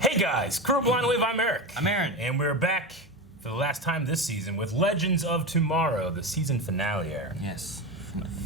Hey guys, Crew Blind Wave, I'm Eric. I'm Aaron. And we're back for the last time this season with Legends of Tomorrow, the season finale, Aaron. Yes,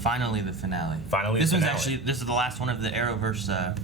finally the finale. Finally this the one's finale. actually, this is the last one of the Arrowverse,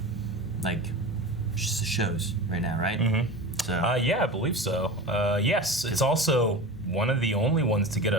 shows right now, right? Mm-hmm. So. Yeah, I believe so. Yes, it's also one of the only ones to get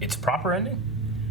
its proper ending.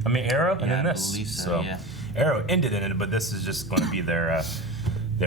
I mean, Arrow and then this. I believe so, yeah. Arrow ended in it, but this is just going to be their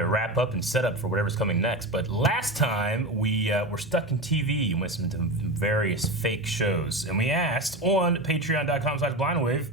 wrap up and setup for whatever's coming next. But last time we were stuck in TV and went to various fake shows, and we asked on patreon.com/blindwave,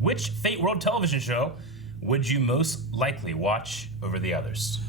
which Fate World television show would you most likely watch over the others?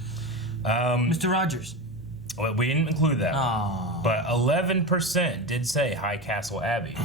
Mr. Rogers. Well, we didn't include that, Aww. but 11% did say High Castle Abbey.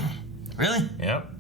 Really? Yep.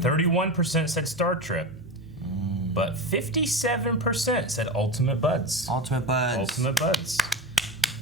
31% said Star Trek. But 57% said Ultimate Buds. Ultimate Buds. Ultimate Buds.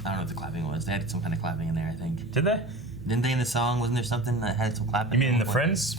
I don't know what the clapping was. They had some kind of clapping in there, I think. Did they? Didn't they in the song? Wasn't there something that had some clapping? You mean in the Friends?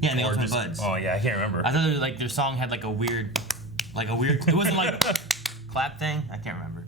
Yeah, in the Or Ultimate just- Buds. Oh yeah, I can't remember. I thought it was like their song had like a weird. It wasn't like clap thing. I can't remember.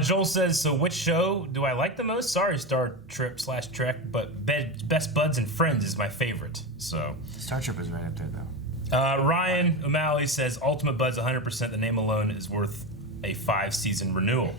Joel says, so which show do I like the most? Sorry, Star Trek, but Best Buds and Friends is my favorite. So. Star Trek was right up there though. Ryan O'Malley says Ultimate Buds 100%. The name alone is worth a 5-season renewal.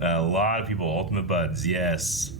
A lot of people, Ultimate Buds, yes.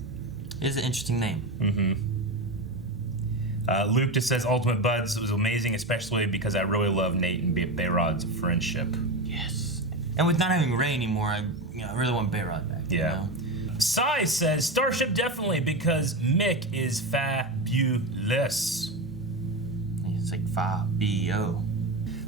It is an interesting name. Luke just says Ultimate Buds was amazing, especially because I really love Nate and Bayrod's friendship. Yes. And with not having Ray anymore, I really want Bayrod back. Yeah. You know? Sai says Starship definitely because Mick is fabulous. It's like Fabio.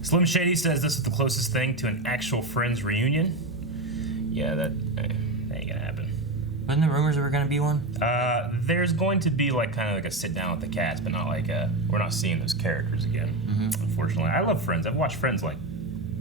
Slim Shady says this is the closest thing to an actual Friends reunion. Yeah, that ain't gonna happen. Wasn't there rumors there were gonna be one? There's going to be like kind of like a sit down with the cast, but not like we're not seeing those characters again. Unfortunately, I love Friends. I've watched Friends like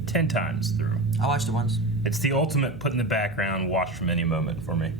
10 times through. I watched it once. It's the ultimate put in the background, watch from any moment for me.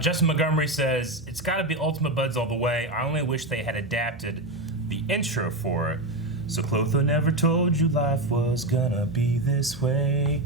Justin Montgomery says it's got to be Ultimate Buds all the way. I only wish they had adapted the intro for it. So Clotho never told you life was gonna be this way.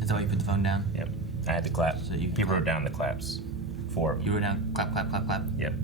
Is that why you put the phone down? Yep, I had to clap. So you He wrote down the claps for it. You wrote down clap, clap, clap, clap. Yep.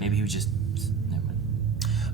Maybe he was just. Never mind.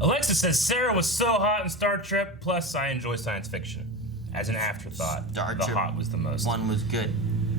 Alexa says Sarah was so hot in Star Trek. Plus, I enjoy science fiction. As an afterthought, Star the Trek hot was the most. One was good.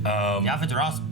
The outfits are awesome.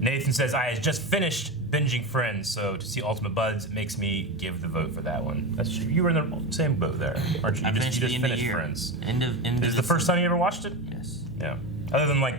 Nathan says I had just finished binging Friends, so to see Ultimate Buds it makes me give the vote for that one. That's true. You were in the same boat there, aren't you? I You finished just the end of the finished year. Friends. End of This is the first time you ever watched it? Yes. Yeah. Other than like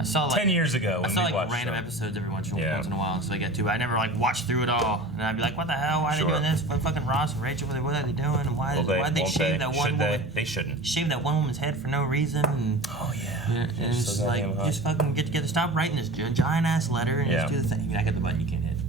I saw 10 years ago when I saw we watched random it. episodes every once in Yeah. a while, so I get to. I never watched through it all, and I'd be like, "What the hell? Why are Sure. they doing this? What fucking Ross and Rachel? What are they doing? And why Will did they won't shave that one Should woman? They shouldn't. Shave that one woman's head for no reason?" And, Oh yeah. and it's so just like, goddamn hot. just fucking get together. Stop writing this giant ass letter and Yeah. just do the thing. I got the button you can't hit.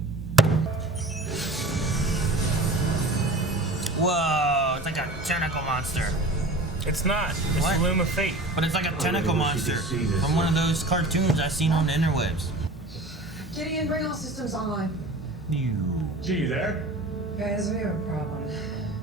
Whoa! It's like a tentacle monster. It's not. It's What? the Loom of Fate. But it's like a tentacle monster from one of those cartoons I've seen on the interwebs. Gideon, bring all systems online. You. Gee, you there? Guys, we have a problem.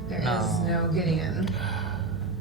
There is No. no Gideon.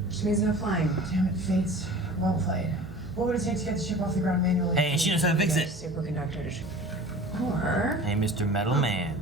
Which means no flying. Damn it, Fates. Well played. What would it take to get the ship off the ground manually? Hey, she knows how to fix it. Superconductor to Or Hey, Mr. Metal Man.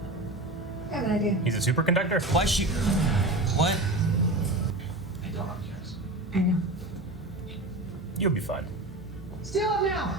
I have an idea. He's a superconductor? Why she? What? I know. You'll be fine. Steal him now!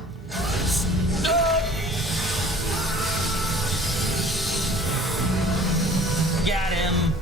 Got him.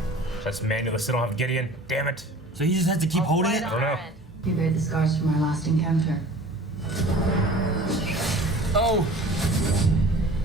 That's manual. They still don't have Gideon. Damn it. So he just has to keep holding it? I don't know. You bear the scars from our last encounter. Oh.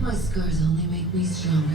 My scars only make me stronger.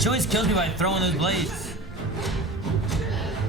She always kills me by throwing those blades.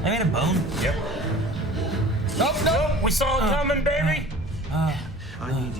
I made a bone. Yep. Oh, no! We saw it coming, baby!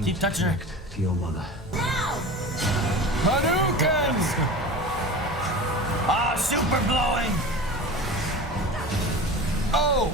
Keep touching her. To your mother. Hadoukens! Ah, super blowing! Oh!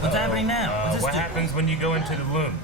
What's happening now? What's this What do? happens when you go into the loom?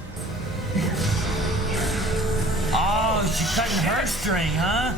Oh, she's cutting her string, huh?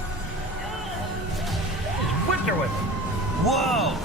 Whipped her with it. Whoa!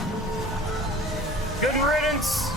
Good riddance.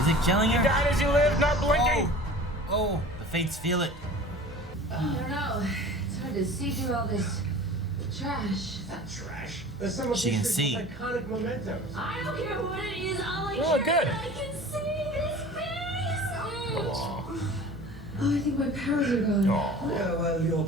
Is it killing her? Died as you live, not blinking. Oh, the fates feel it. I don't know. It's hard to see through all this trash. Not trash. There's some of She can history's see. most iconic mementos. I don't care what it is. All I Oh, care good. is I can see his face. Aw. Oh, I think my powers are gone. Aw. Yeah, well, you're...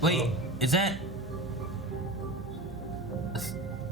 Wait, is that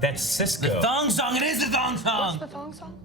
That's Cisco. the thong song? It is the thong What's song. the thong song?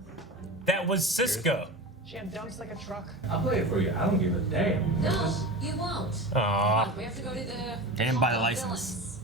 That was Cisco. She had dumps like a truck. I'll play it for you. I don't give a damn. No, you won't. Aw. We have to go to the. They didn't buy the license.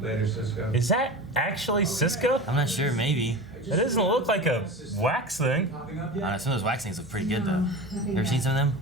Later, Cisco. Is that actually Cisco? I'm not sure, maybe. That doesn't look like a wax thing. Popping up I don't know, yet? some of those wax things look pretty good though. You ever seen some of them?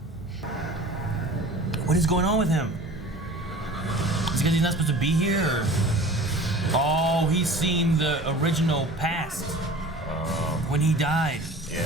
What is going on with him? Is it because he's not supposed to be here, or? Oh, he's seen the original past when he died. Yeah.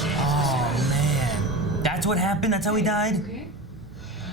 Oh man, that's what happened. That's how he died. Okay.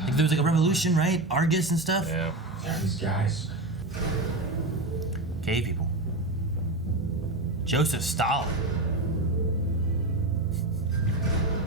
Like, there was like a revolution, right? Argus and stuff. Yeah. These guys. Cave people. Joseph Stalin.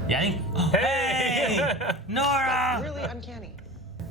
Yeah, I think. Hey! Hey, Nora. Really uncanny.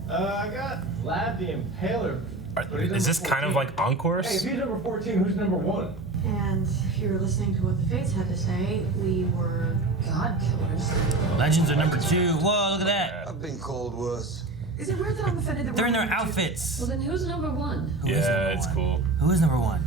I got Vlad the Impaler. But he's Is this number kind of 14. like Hey, if encores? he's number 14, who's number 1? And if you were listening to what the Fates had to say, we were God killers. Legends are number 2. Whoa, look at that. I've been called worse. Is it weird that I'm offended that They're in we're their number two? outfits. Well, then who's number 1? Who is Yeah, number it's one? cool. Who is number 1?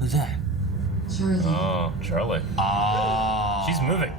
Who's that? Charlie. Oh, Charlie. Oh. She's moving.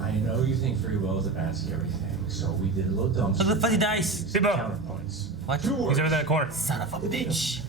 I know you think free will is a fancy everything, so we did a little dump. Look at the fuzzy dice. People. Counterpoints. What? He's over there in the corner. Son of a bitch.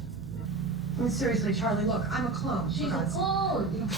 I mean, seriously, Charlie, look, I'm a clone. She's a For God's sake. clone.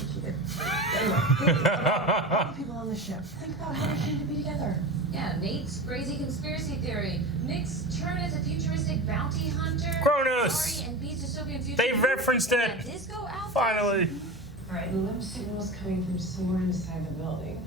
Anyway, think about all the people on the ship. Think about how we came to be together. Yeah, Nate's crazy conspiracy theory. Mick's turn as a futuristic bounty hunter. Kronos. Zari and B's dystopian future. They referenced and it. that disco outfit. Finally. Alright, the limb signal's coming from somewhere inside the building.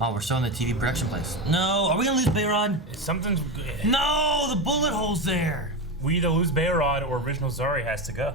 Oh, we're still in the TV production place. No, are we gonna lose Bayrod? Something's. No, the bullet hole's there. We either lose Bayrod or original Zari has to go.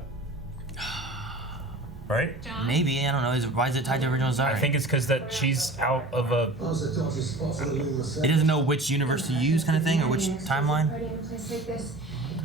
Right? Maybe, I don't know. Why is it tied to original Zari? I think it's because that she's out of a. It doesn't know which universe to use, kind of thing, or which timeline.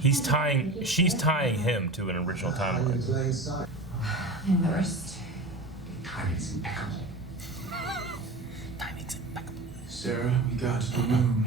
She's tying him to an original timeline. First. Timing's impeccable. Timing's impeccable. Sarah, we got to the moon,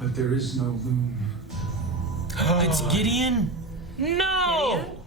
but there is no loon. It's Gideon. No!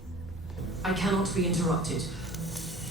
I cannot be interrupted.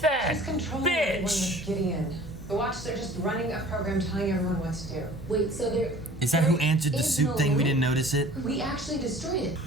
That She's controlling everyone with bitch! Gideon. The Watch, they're just running a program telling everyone what to do. Wait, so there. Is that who there answered the is suit no thing? We loop? didn't notice it. We actually destroyed it.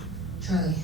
Charlie,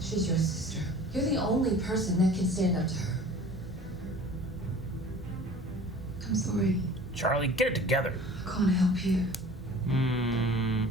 she's your sister. You're the only person that can stand up to her. I'm sorry. Charlie, get it together. I can't help you. Hmm.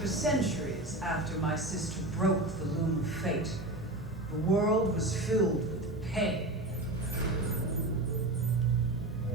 For centuries after my sister broke the loom of fate, the world was filled with pain.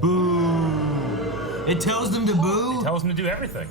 Boo. It tells them to boo. Tells him to do everything.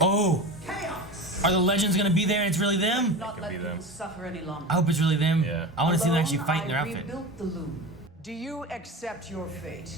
Oh. Chaos! Are the legends gonna be there and it's really them? Not could let be people them. suffer any longer. I hope it's really them. Yeah. I want to see them actually Alone, fight in their I outfit. rebuilt the loom. Do you accept your fate?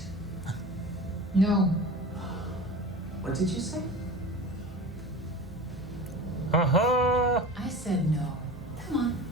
No. What did you say? Uh-huh. I said no. Come on.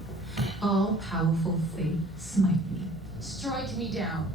All powerful fate, smite me. Strike me down.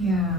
Yeah.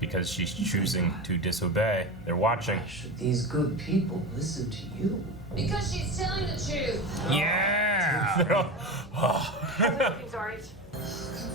Because she's choosing to disobey. They're watching. Why should these good people listen to you? Because she's telling the truth. Yeah. They're all, oh. Everything's alright.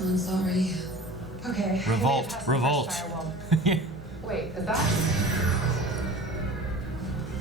I'm sorry. Okay. Revolt, Past the revolt. first firewall. Wait, is that?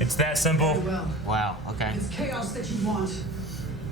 It's that simple. Very well. Wow. Okay. It's chaos that you want.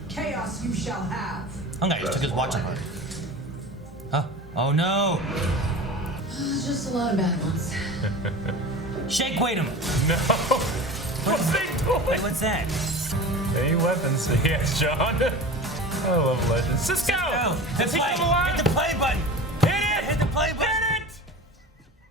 Chaos you shall have. Some guy just took his watch apart. Huh? Oh no. Just a lot of bad ones. Shake weight him. No. What's they doing? Wait, what's that? Any weapons? Yes, John. I love Legends. Cisco! Go. Hit Is he play. still alive? Hit the play button. Hit it! Hit the play button. Hit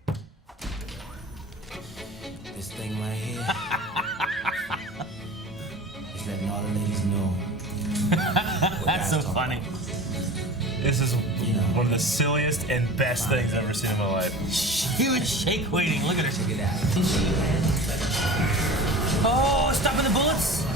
it! This thing right here is letting all the ladies know. That's so This is one of the silliest and best things I've ever seen in my life. She was shake weighting. Look at her. Check it out. Oh, stopping the bullets.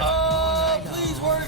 Oh, please work.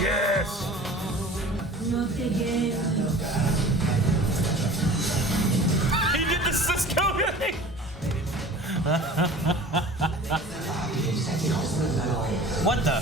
Yes. He did the Cisco thing. What the?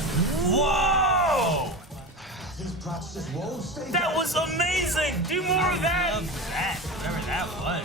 Whoa! That was amazing. Do more of that. Love that. Whatever that was.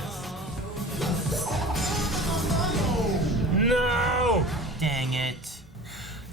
No. Dang it,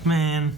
man.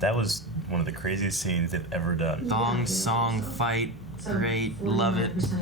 That was one of the craziest scenes they've ever done. Thong song fight. Great. Love it. Then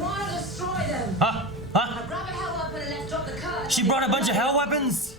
why not destroy them? Huh? Huh? Grab a hell weapon and let's drop the curtain. She brought a bunch of hell weapons?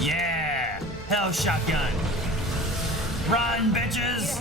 Yeah! Hell shotgun. Run, bitches!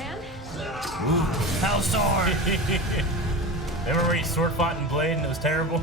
Ooh, hell sword. Remember where he sword fought in Blade and it was terrible?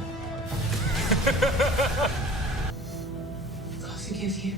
God forgive you.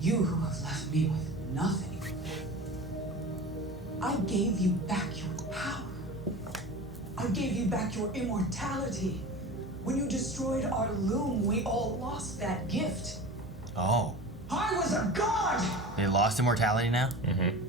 You who have left me with nothing. I gave you back your power. I gave you back your immortality. When you destroyed our loom, we all lost that gift. Oh. I was a god! They lost immortality now? Mm-hmm.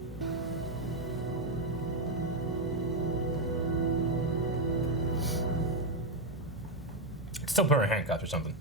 Still put her in handcuffs or something.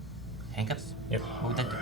Handcuffs? Yep. What would that do?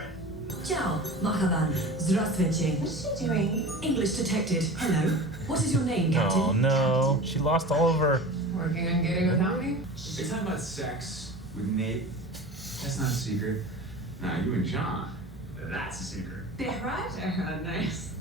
Ciao, marhaban, zdravstvuyte. What's she doing? English detected. Hello. What is your name, Captain? Oh no, she lost all of her. Working on getting without me? You're talking about sex with Nate. That's not a secret. Nah, you and John. That's a secret. Right? Nice.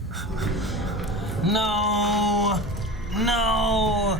No! No!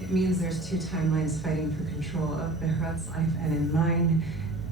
It means there's two timelines fighting for control of Behrat's life, and in mine,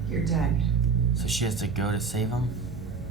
you're dead. So she has to go to save him?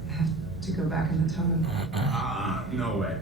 I have to go back in the tunnel. No way.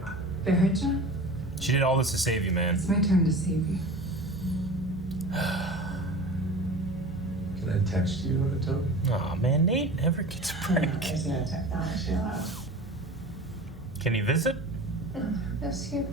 Behrat, She did all this to save you, man. it's my turn to save you. Can I text you on a token? Aw, man, Nate never gets a break. There's no technology allowed. Can he visit? Miss you.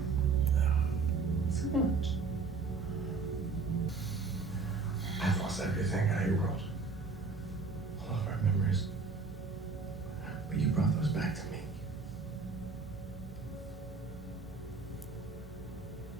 So much. I've lost everything in your world. All of our memories. But you brought those back to me.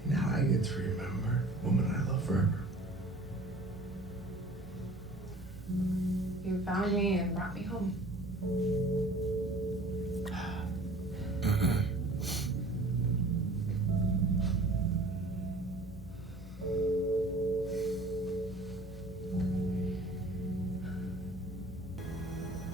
Now I get to remember the woman I love forever. You found me and brought me home.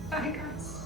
Bye, guys.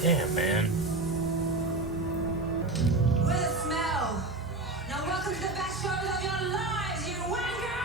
Damn, man. With a smell. Now welcome to the best shows of your lives, you wanker!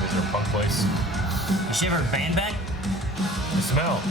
There's her punk place. Does she have her band back? The smell.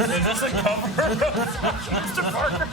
Is this a cover of Mr. Parker?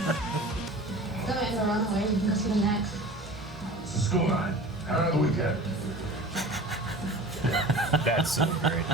Go in the runway, you can go see the next. What's going on? How are the weekend? That's so great.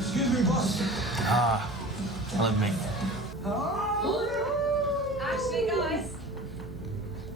Excuse me, boss. Ah, I love me. Actually, guys,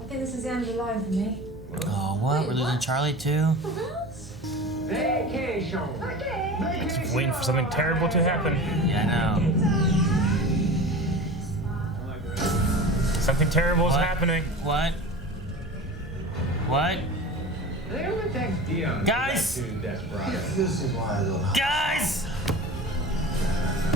I think this is the end of the line for me. Oh, what? We're losing Charlie too? Just waiting for something terrible to happen. Yeah, I know. Something terrible is What? happening. What? What? Guys! This is why I don't. Guys!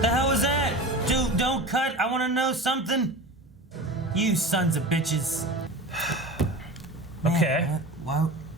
The hell was that? Dude, don't cut. I want to know something. You sons of bitches. Man, Okay.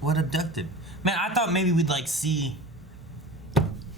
What abducted? Man, I thought maybe we'd like see,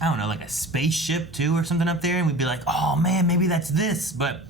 I don't know, like a spaceship too or something up there, and we'd be like, oh man, maybe that's this. But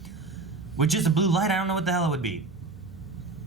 with just a blue light, I don't know what the hell it would be.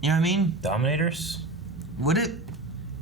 You know what I mean? Dominators? Would it?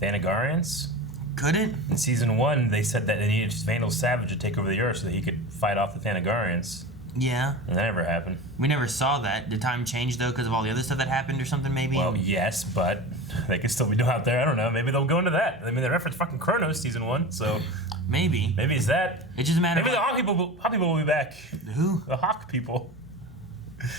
Thanagarians? Could it? In season 1, they said that they needed Vandal Savage to take over the Earth so that he could fight off the Thanagarians. Yeah. And that never happened. We never saw that. Did time change, though, because of all the other stuff that happened or something, maybe? Well, yes, but they could still be out there. I don't know. Maybe they'll go into that. I mean, they referenced fucking Chronos season 1, so... Maybe. Maybe it's that. It's just a matter Maybe of... the Hawk people will be back. Who? The Hawk people.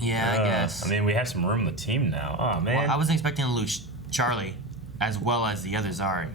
Yeah, I guess. I mean, we have some room in the team now. Oh, man. Well, I wasn't expecting to lose Charlie as well as the other Zari.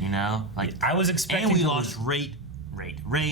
You know? Like, I was expecting and we to lost Ray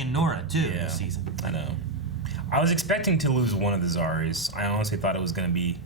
and Nora, too, this season. I know. I was expecting to lose one of the Zaris. I honestly thought it was going to be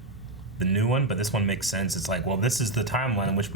the new one, but this one makes sense. It's like, well, this is the timeline in which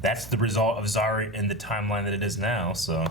that's the result of Zari in the timeline that it is now. So,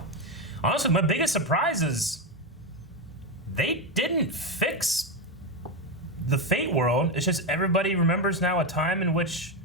honestly, my biggest surprise is they didn't fix the Fate world. It's just everybody remembers now a time in which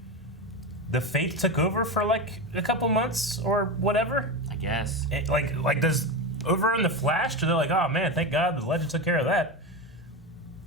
the Fate took over for like a couple months or whatever. I guess. Like does over in the Flash, they're like, oh man, thank God the Legend took care of that.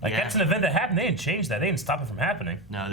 Like that's an event that happened. They didn't change that. They didn't stop it from happening. No,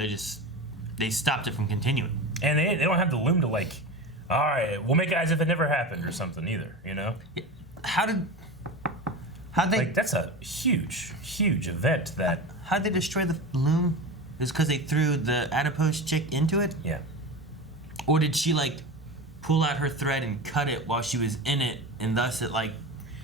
they stopped it from continuing. And they don't have the loom to like, all right, we'll make it as if it never happened or something either. You know? How'd they? Like that's a huge event. How'd they destroy the loom? Is because they threw the adipose chick into it? Yeah. Or did she like pull out her thread and cut it while she was in it, and thus it like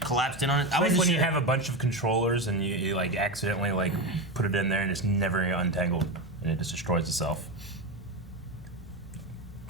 collapsed in on it? I was when you have a bunch of controllers and you like accidentally like put it in there and it's never untangled and it just destroys itself.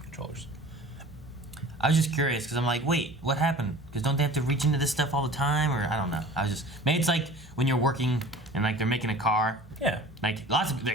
Controllers. I was just curious because I'm like, wait, what happened? Because don't they have to reach into this stuff all the time? Or I don't know. Maybe it's like when you're working and like they're making a car. Yeah. Like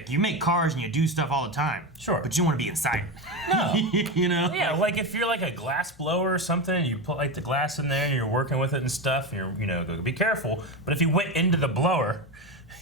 you make cars and you do stuff all the time. Sure. But you don't want to be inside. No. You know? Yeah, like if you're like a glass blower or something and you put like the glass in there and you're working with it and stuff and go be careful. But if you went into the blower,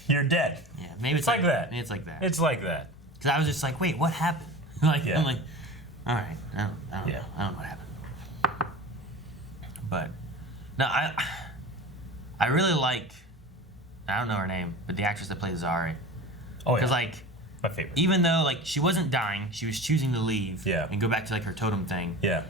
you're dead. Yeah, maybe it's like that. Maybe it's like that. It's like that. Because I was just like, wait, what happened? Like, yeah. I'm like, all right, I don't know. I don't know what happened. But no, I really like, I don't know her name, but the actress that plays Zari. Oh yeah. Because like, my favorite. Even though like she wasn't dying, she was choosing to leave. Yeah. And go back to like her totem thing. Yeah.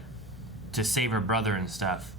To save her brother and stuff.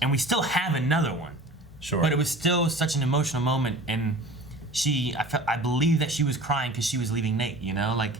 And we still have another one. Sure. But it was still such an emotional moment, and I believe that she was crying because she was leaving Nate. You know, like.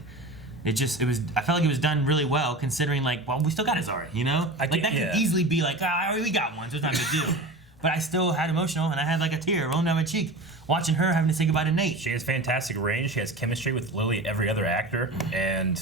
I felt like it was done really well, considering, like, well, we still got Zari, you know? That could easily be like, we got one, so it's not a big deal. But I still had emotional, and I had, like, a tear rolling down my cheek, watching her having to say goodbye to Nate. She has fantastic range. She has chemistry with literally every other actor. And,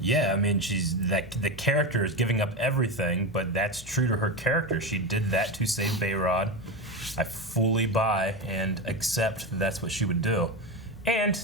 yeah, I mean, the character is giving up everything, but that's true to her character. She did that to save Bayrod. I fully buy and accept that that's what she would do. And...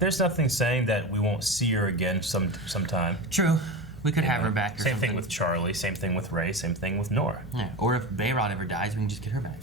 there's nothing saying that we won't see her again sometime. True. We could have her back or same something. Thing with Charlie, same thing with Ray, same thing with Nora. Yeah. Or if Bayrod ever dies, we can just get her back.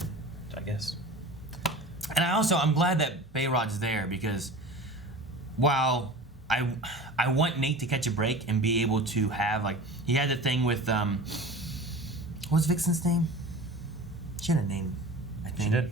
I guess. And I'm glad that Bayrod's there because while I want Nate to catch a break and be able to have, like, he had the thing with, what's Vixen's name? She had a name, I think. She did.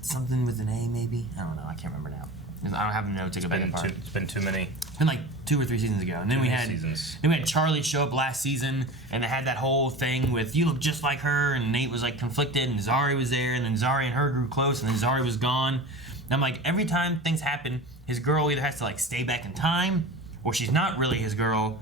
Something with an A, maybe? I don't know. I can't remember now. I don't have the notes to go back apart. It's been too many. It's been like 2 or 3 seasons ago. And then we had Charlie show up last season, and they had that whole thing with you look just like her, and Nate was like conflicted, and Zari was there, and then Zari and her grew close, and then Zari was gone. And I'm like, every time things happen, his girl either has to like stay back in time, or she's not really his girl,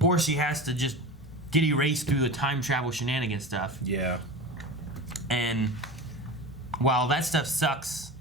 or she has to just get erased through the time travel shenanigan stuff. Yeah. And while that stuff sucks,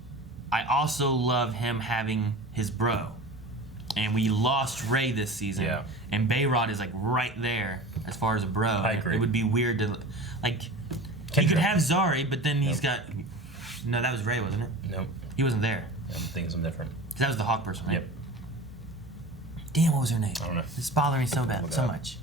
I also love him having his bro. And we lost Ray this season. Yeah. And Bayrod is like right there as far as a bro. I agree. It would be weird to like he could have Zari, but then he's got no, that was Ray, wasn't it? Nope. He wasn't there. I'm thinking something different. Because that was the Hawk person, right? Yep. Damn, what was her name? I don't know. This is bothering me so bad, so much.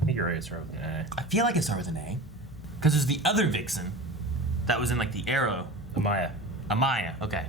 I think you're right, it's right with an A. I feel like it started with an A. Because there's the other Vixen that was in like the Arrow. Amaya, okay.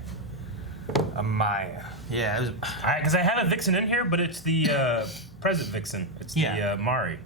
Amaya. Yeah, it was. Because I have a Vixen in here, but it's the present Vixen. It's the Mari.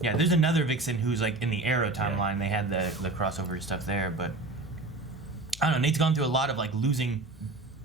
Yeah, there's another Vixen who's like in the Arrow timeline. They had the crossover stuff there, but I don't know. Nate's gone through a lot of like losing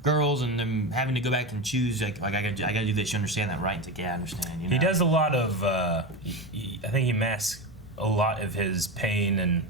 girls and them having to go back and choose. Like I gotta do this. You understand that, right? It's like, yeah, I understand. You know? He does a lot of. I think he masks a lot of his pain and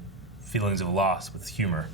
feelings of loss with humor.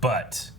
But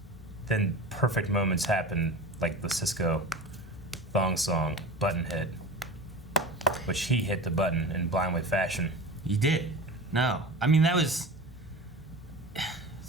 then perfect moments happen, like the Cisco thong song, Button Hit, which he hit the button in blindly fashion. He did. No. I mean, that was...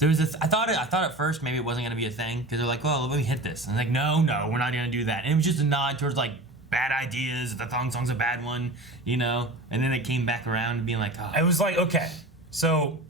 There was I thought at first maybe it wasn't going to be a thing, because they're like, oh, let me hit this. And I'm like, no, we're not going to do that. And it was just a nod towards, like, bad ideas, the thong song's a bad one, you know? And then it came back around and being like, oh. I was like, okay, so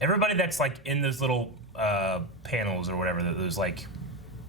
everybody that's, like, in those little panels or whatever, those, like,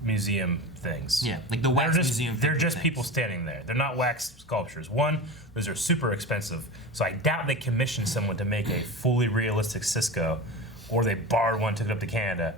museum things. Yeah, like the wax museum. They're just people standing there. They're not wax sculptures. One, those are super expensive, so I doubt they commissioned someone to make a fully realistic Cisco, or they borrowed one, took it up to Canada.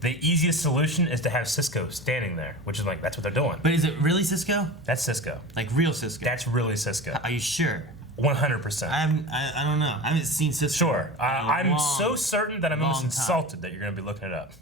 The easiest solution is to have Cisco standing there, which is like, that's what they're doing. But is it really Cisco? That's Cisco. Like real Cisco? That's really Cisco. Are you sure? 100%. I don't know. I haven't seen Cisco. Sure. I'm so certain that I'm almost insulted that you're going to be looking it up.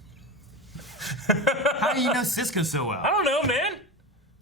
How do you know Cisco so well? I don't know, man.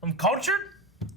I'm cultured.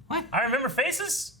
What? I remember faces.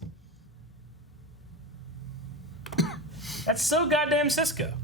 That's so goddamn Cisco.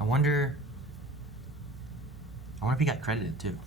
I wonder if he got credited too.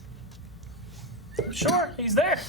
Sure, he's there.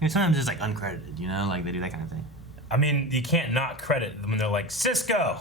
You know, sometimes it's like uncredited, you know, like they do that kind of thing. I mean, you can't not credit them when they're like, Cisco!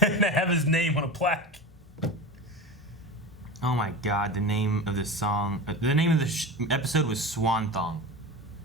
And they have his name on a plaque. Oh my god, the name of this song, the name of the episode was Swan Thong.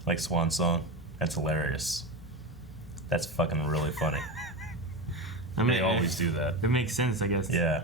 Like Swan Song? That's hilarious. That's fucking really funny. I mean, they always do that. It makes sense, I guess. Yeah.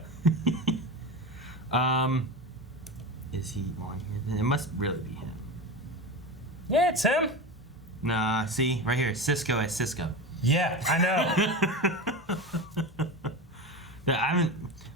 Is he on here? It must really be him. Yeah, it's him. Nah, see, right here, Cisco as Cisco. Yeah, I know. Yeah,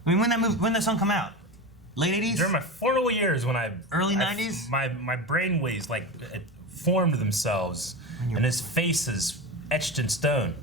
when that song come out? Late 80s? During my formative years when Early 90s? My brain waves, like, it formed themselves, and his face is etched in stone.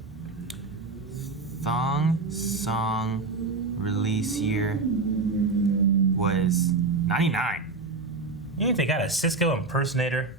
Thong song release year was 99. You think they got a Cisco impersonator?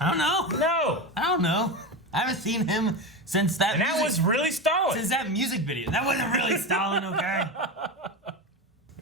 I don't know. No. I don't know. I haven't seen him since that. And that was really Stalin. Since that music video. That wasn't really Stalin, okay?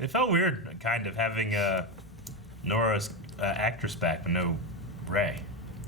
It felt weird, kind of, having Nora's actress back, but no Ray.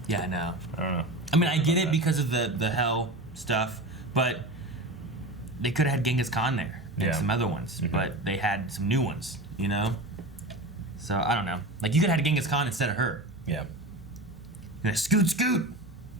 Yeah, I know. I don't know. I mean, I get it because of the hell stuff, but they could have had Genghis Khan there and some other ones, but they had some new ones, you know? So, I don't know. Like, you could have had Genghis Khan instead of her. Yeah. And scoot, scoot.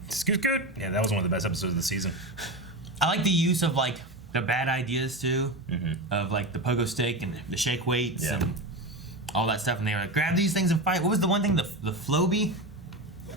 Scoot, scoot. Yeah, that was one of the best episodes of the season. I like the use of, like, the bad ideas, too, of, like, the pogo stick and the shake weights and all that stuff. And they were like, grab these things and fight. What was the one thing? The Floby?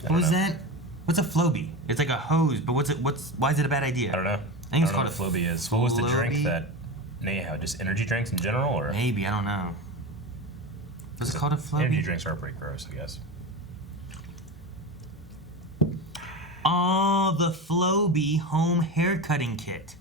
What was that? What's a Floby? It's like a hose, but why is it a bad idea? I don't know. I think it's know called what a Floby is. What was the drink that... Anyhow, just energy drinks in general, or... Maybe, I don't know. What's it called, a Floby? Energy drinks are pretty gross, I guess. Oh, the Floby home haircutting kit.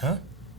Huh?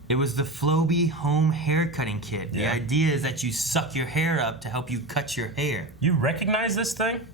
It was the Floby home haircutting kit. Yeah. The idea is that you suck your hair up to help you cut your hair. You recognize this thing?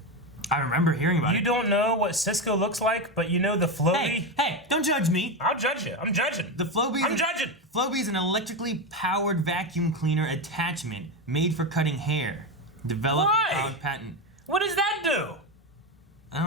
I remember hearing about it. You don't know what Cisco looks like, but you know the Floby? Hey, don't judge me. I'll judge you. I'm judging. I'm judging. Floby is an electrically powered vacuum cleaner attachment made for cutting hair. Developed without patent. What does that do?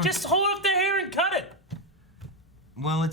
Just hold up their hair and cut it. Well, I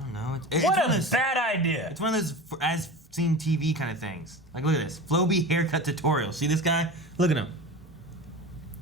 don't know. What a bad idea. It's one of those as seen TV kind of things. Like, look at this. Floby haircut tutorial. See this guy? Look at him.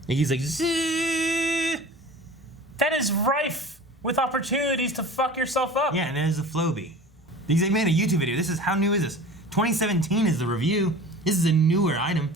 He's like, Zzzz. That is rife with opportunities to fuck yourself up. Yeah, and there's the Floby. They made a YouTube video. How new is this? 2017 is the review. This is a newer item.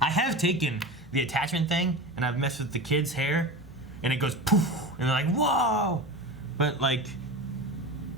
I have taken the attachment thing, and I've messed with the kids' hair, and it goes poof, and they're like, whoa! But, like,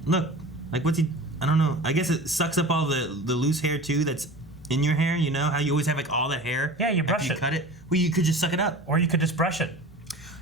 look, like, what's he, I don't know. I guess it sucks up all the loose hair, too, that's in your hair, you know? How you always have, like, all that hair? Yeah, you brush after you cut it. Well, you could just suck it up. Or you could just brush it.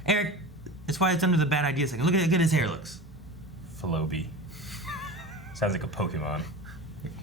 Eric, that's why it's under the bad idea section. Look at how good his hair looks. Floby. Sounds like a Pokemon.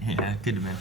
Yeah, could have been.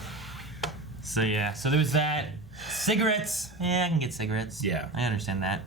So, yeah. So there was that. Cigarettes. Yeah, I can get cigarettes. Yeah. I understand that.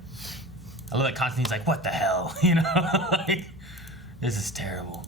I love that Constantine's like, what the hell? You know? Like, this is terrible.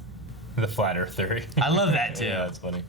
The flat Earth theory. I love that too. Yeah, that's funny.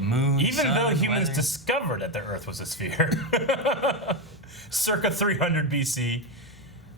Moon, Even sun, though humans weather. discovered that the Earth was a sphere, circa 300 BC,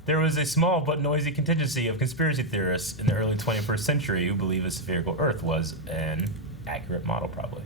there was a small but noisy contingency of conspiracy theorists in the early 21st century who believe a spherical Earth was an accurate model, probably.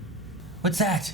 What's that?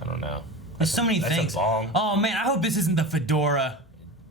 I don't know. There's so many That's things. a bong. Oh man, I hope this isn't the fedora.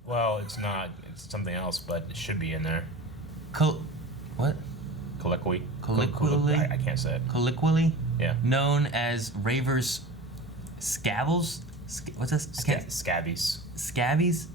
Well, it's not. It's something else, but it should be in there. What? Colloquially. Colloquially? I can't say it. Colloquially? Yeah. Known as ravers' scabbles? What's this? Scabbies. Scabbies?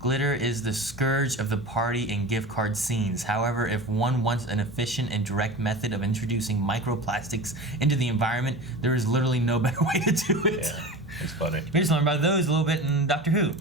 Glitter is the scourge of the party and gift card scenes. However, if one wants an efficient and direct method of introducing microplastics into the environment, there is literally no better way to do it. Yeah, it's funny. We just learned about those a little bit in Doctor Who.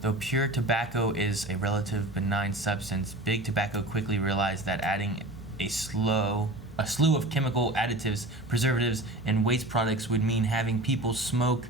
Though pure tobacco is a relative benign substance, big tobacco quickly realized that adding a slew of chemical additives, preservatives, and waste products would mean having people smoke.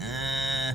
I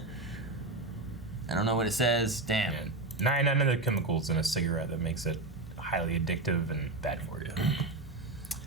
don't know what it says. Damn. Yeah. Nine other chemicals in a cigarette that makes it highly addictive and bad for you.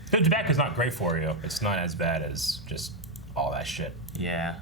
The tobacco's not great for you. It's not as bad as just all that shit. Yeah.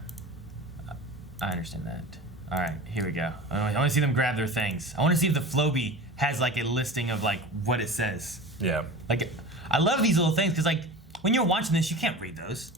I understand that. All right, here we go. I want to see them grab their things. I want to see if the Floby has like a listing of like what it says. Yeah. Like, I love these little things because like when you're watching this, you can't read those.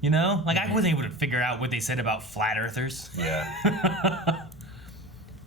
You know, like I wasn't able to figure out what they said about flat earthers. Yeah.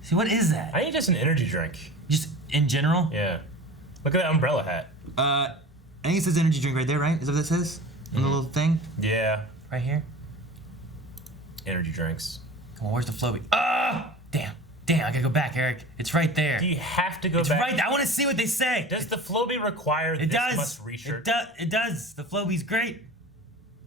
See, what is that? I think just an energy drink. Just in general? Yeah. Look at that umbrella hat. I think it says energy drink right there, right? Is that what it says? On the little thing? Yeah. Right here? Energy drinks. Well, where's the Floby? Ah! Damn, I gotta go back, Eric. It's right there. Do you have to go It's back? right there. I want to see what they say. Does the Floby require It this does. much research? It does. The Floby's great.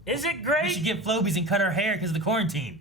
Is it great? We should get Flobies and cut our hair because of the quarantine.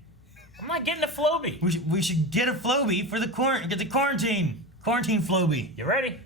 I'm not getting a Floby. We should get a Floby for the quarantine. Quarantine Floby. You ready?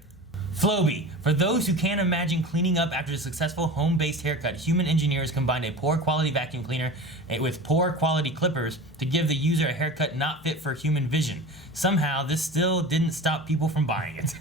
Floby. For those who can't imagine cleaning up after a successful home-based haircut, human engineers combined a poor quality vacuum cleaner with poor quality clippers to give the user a haircut not fit for human vision. Somehow, this still didn't stop people from buying it.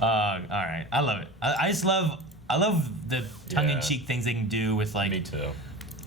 All right, I love it. I love the tongue-in-cheek things they can do with like Me too.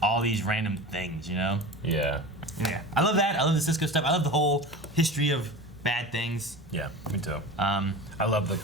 all these random things, you know? Yeah. Yeah. I love that. I love the Cisco stuff. I love the whole history of bad things. Yeah, me too. I love the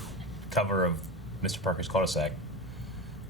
cover of Mr. Parker's cul-de-sac.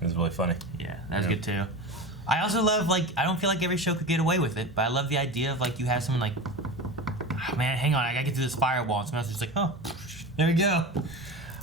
It was really funny. Yeah, that was good too. I also love, like, I don't feel like every show could get away with it, but I love the idea of, like, you have someone like, oh, man, hang on, I gotta get through this firewall. And someone else is just like, oh, there we go.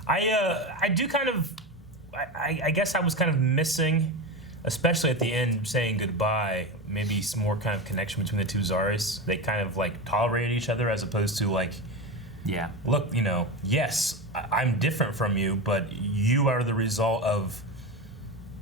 I do kind of, I guess I was kind of missing, especially at the end, saying goodbye, maybe some more kind of connection between the two Zaris. They kind of, like, tolerated each other as opposed to, like, yeah. Look, you know, yes, I'm different from you, but you are the result of,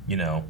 you know,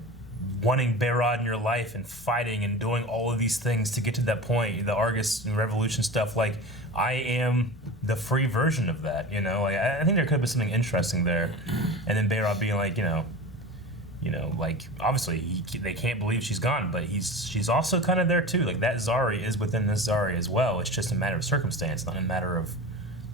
wanting Behrad in your life and fighting and doing all of these things to get to that point, the Argus Revolution stuff. Like, I am the free version of that, you know? Like, I think there could have been something interesting there. And then Behrad being like, you know, like, obviously, they can't believe she's gone, but she's also kind of there, too. Like, that Zari is within this Zari as well. It's just a matter of circumstance, not a matter of...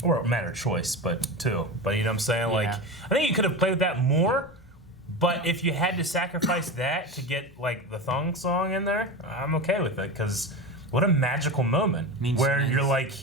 Or a matter of choice, but too. But you know what I'm saying? Yeah. Like, I think you could have played with that more, but if you had to sacrifice that to get, like, the Thong song in there, I'm okay with it, because what a magical moment where you're like,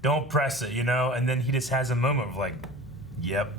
don't press it, you know? And then he just has a moment of like, yep.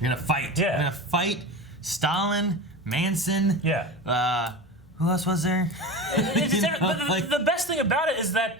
You're gonna fight. Yeah. You're gonna fight Stalin, Manson. Yeah. Who else was there? The best thing about it is that,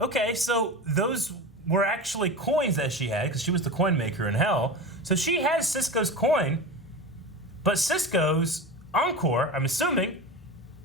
okay, so those were actually coins that she had, because she was the coin maker in hell. So she has Cisco's coin, but Cisco's encore, I'm assuming,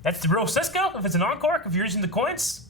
that's the real Cisco, if it's an encore, if you're using the coins?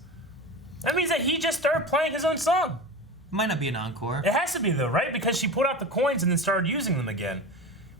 That means that he just started playing his own song. Might not be an encore. It has to be though, right? Because she pulled out the coins and then started using them again,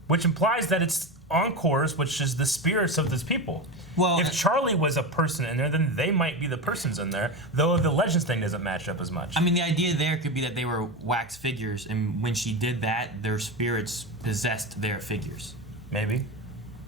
which implies that it's encores, which is the spirits of these people. Well, if Charlie was a person in there, then they might be the persons in there, though the Legends thing doesn't match up as much. I mean, the idea there could be that they were wax figures, and when she did that, their spirits possessed their figures. Maybe.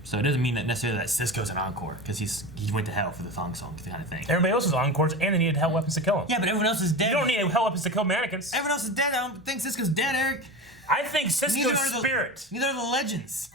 So it doesn't mean that necessarily that Cisco's an encore, because he went to hell for the Thong song kind of thing. Everybody else was encores, and they needed hell weapons to kill him. Yeah, but everyone else is dead. You don't need hell weapons to kill mannequins. Everyone else is dead. I don't think Cisco's dead, Eric. I think Cisco's spirit. Neither are the legends.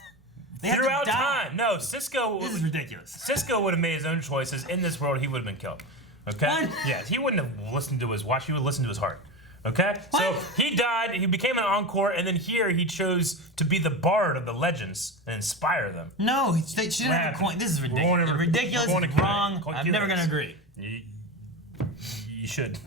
They Throughout time. No, Cisco. This is ridiculous. Cisco would have made his own choices. In this world, he would have been killed. Okay? What? Yeah, he wouldn't have listened to his watch. He would listen to his heart. Okay? What? So he died, he became an encore, and then here he chose to be the bard of the legends and inspire them. No, she didn't have a coin. This is ridiculous. Ridiculous, wrong. I'm never going to agree. You should.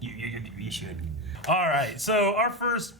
You should. All right, so our first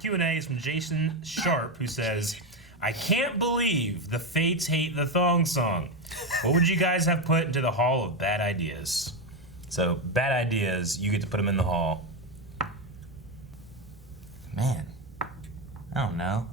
Q&A is from Jason Sharp, who says, I can't believe the Fates hate the thong song. What would you guys have put into the Hall of Bad Ideas? So, bad ideas, you get to put them in the hall. Man, I don't know.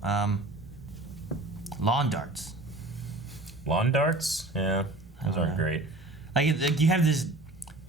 Lawn darts. Lawn darts? Yeah, those aren't great. Like you have this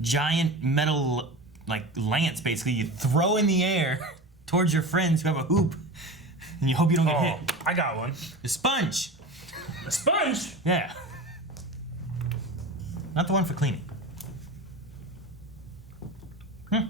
giant metal lance, basically. You throw in the air towards your friends who have a hoop, and you hope you don't get hit. I got one. The sponge. A sponge? Yeah. Not the one for cleaning. What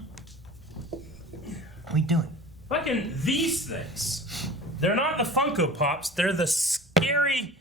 are we doing? Fucking these things. They're not the Funko Pops, they're the scary,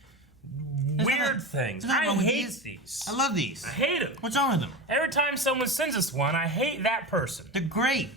weird things. I hate these. I love these. I hate them. What's wrong with them? Every time someone sends us one, I hate that person. They're great.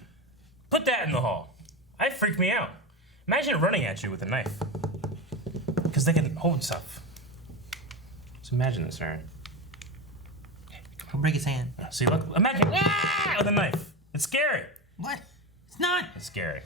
Put that in the hall. That freaked me out. Imagine it running at you with a knife. Because they can hold stuff. So imagine this, Aaron. I'll break his hand. See, look, imagine with a knife. It's scary. What? It's not. It's scary.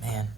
Man.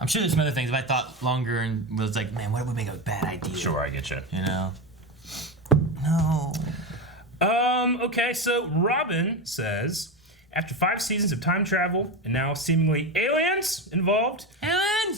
I'm sure there's some other things, but I thought longer and was like, man, what would make a bad idea? Sure, I get you. You know? No. Okay, so Robin says, after 5 seasons of time travel and now seemingly aliens involved,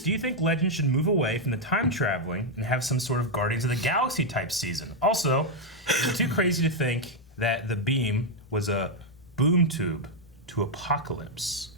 do you think Legends should move away from the time traveling and have some sort of Guardians of the Galaxy type season? Also, is it too crazy to think that the beam was a boom tube to Apocalypse?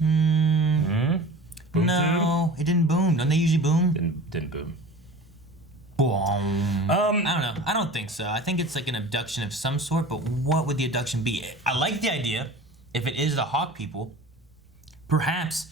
Boom no, it didn't boom. Don't they usually boom? Didn't boom. Boom. I don't know. I don't think so. I think it's like an abduction of some sort, but what would the abduction be? I like the idea. If it is the Hawk people, perhaps,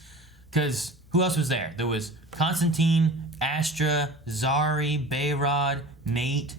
because who else was there? There was Constantine, Astra, Zari, Bayrod, Nate.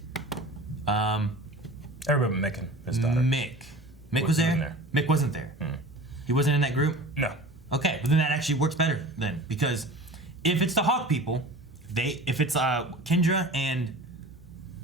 Everybody but Mick and his daughter. Mick was there? Mick wasn't there. He wasn't in that group? No. Okay, but then that actually works better then, because if it's the Hawk people, if it's Kendra and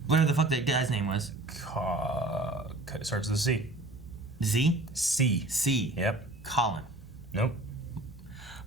whatever the fuck that guy's name was. It starts with a C. Z? C. Yep. Colin. Nope.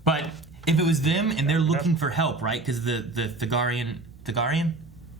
But if it was them and they're looking for help, right? Because the Thagarian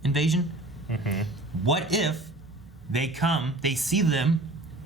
invasion. What if they come, they see them,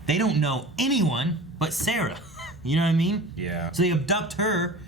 they don't know anyone but Sarah? You know what I mean? Yeah. So they abduct her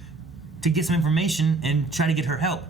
to get some information and try to get her help.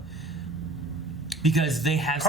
Because they have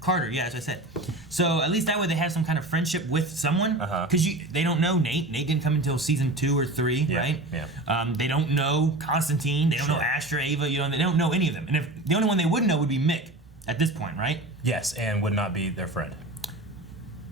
Carter, yeah, that's what I said. So at least that way they have some kind of friendship with someone. Because they don't know Nate. Nate didn't come until season 2 or 3, right? Yeah. They don't know Constantine. They don't know Astra, Ava. They don't know any of them. And if the only one they would know would be Mick at this point, right? Yes, and would not be their friend.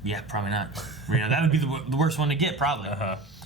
Yeah, probably not. That would be the worst one to get, probably.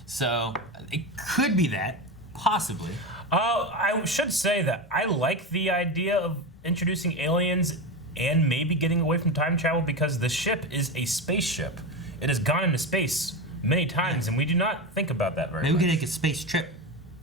So it could be that, possibly. I should say that I like the idea of introducing aliens and maybe getting away from time travel because the ship is a spaceship. It has gone into space many times, and we do not think about that very much. Maybe we could take a space trip.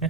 Yeah.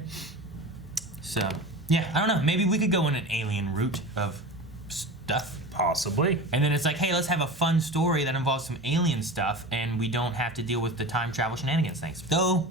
So, yeah, I don't know. Maybe we could go in an alien route of stuff. Possibly. And then it's like, hey, let's have a fun story that involves some alien stuff, and we don't have to deal with the time travel shenanigans things. Though,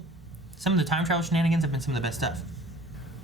some of the time travel shenanigans have been some of the best stuff.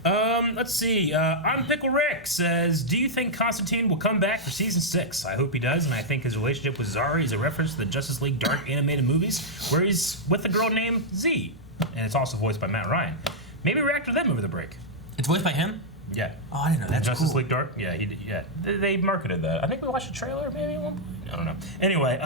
Let's see. I'm Pickle Rick says, do you think Constantine will come back for season 6? I hope he does, and I think his relationship with Zari is a reference to the Justice League Dark animated movies, where he's with a girl named Z, and it's also voiced by Matt Ryan. Maybe react to them over the break. It's voiced by him? Yeah. Oh, I didn't know. That's Justice cool. League Dark? Yeah, he did. Yeah, they marketed that. I think we watched a trailer maybe at one point. I don't know. Anyway,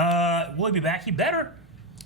will he be back? He better.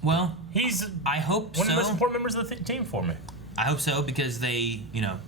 Well, he's. I hope one of the most important members of the team for me. I hope so because they,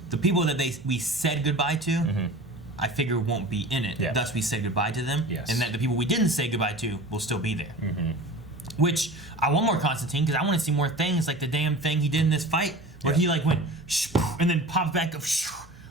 the people that we said goodbye to, I figure won't be in it. Yeah. Thus, we said goodbye to them, Yes. and that the people we didn't say goodbye to will still be there. Which I want more Constantine because I want to see more things like the damn thing he did in this fight where he like went and then popped back up.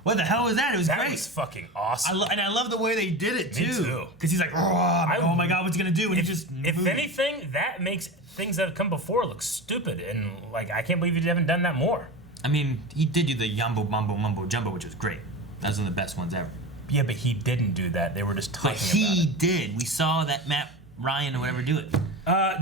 What the hell was that? It was great. That was fucking awesome. And I love the way they did it too. Me too. Because he's like, oh my god, what's he gonna do? And if anything, that makes things that have come before look stupid, and like I can't believe you haven't done that more. I mean, he did do the Yumbo Mumbo Mumbo Jumbo, which was great. That was one of the best ones ever. Yeah, but he didn't do that. They were just talking about it. But he did. We saw that Matt Ryan or whatever do it.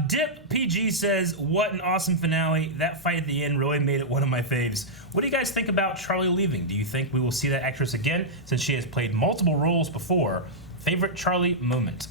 Dip PG says, what an awesome finale. That fight at the end really made it one of my faves. What do you guys think about Charlie leaving? Do you think we will see that actress again since she has played multiple roles before? Favorite Charlie moment?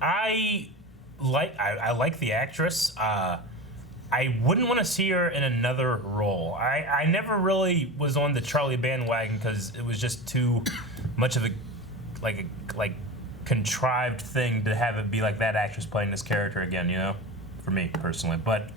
I like the actress. I wouldn't want to see her in another role. I never really was on the Charlie bandwagon because it was just too much of a contrived thing to have it be like that actress playing this character again, you know, for me personally. But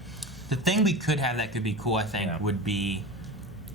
the thing we could have that could be cool, I think, would be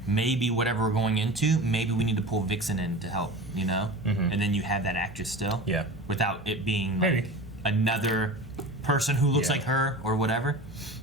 maybe whatever we're going into, maybe we need to pull Vixen in to help, you know? And then you have that actress still. Yeah. Without it being like another person who looks like her or whatever.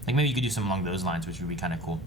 Like maybe you could do something along those lines, which would be kind of cool.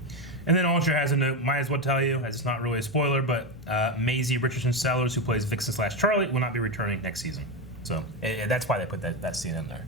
And then Ultra has a note, might as well tell you, as it's not really a spoiler, but Maisie Richardson Sellers, who plays Vixen/Charlie, will not be returning next season. So that's why they put that scene in there.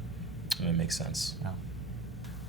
It makes sense.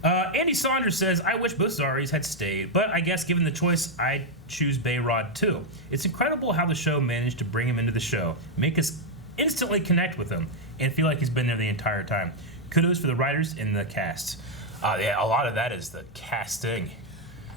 Andy Saunders says, I wish both Zaris had stayed, but I guess given the choice, I'd choose Bayrod too. It's incredible how the show managed to bring him into the show, make us instantly connect with him, and feel like he's been there the entire time. Kudos for the writers and the cast. Yeah, a lot of that is the casting.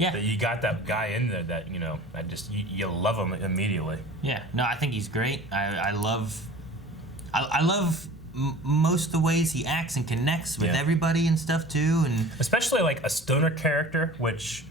Yeah. That you got that guy in there that, you know, you love him immediately. Yeah, no, I think he's great. I love most of the ways he acts and connects with everybody and stuff too, and especially like a stoner character, which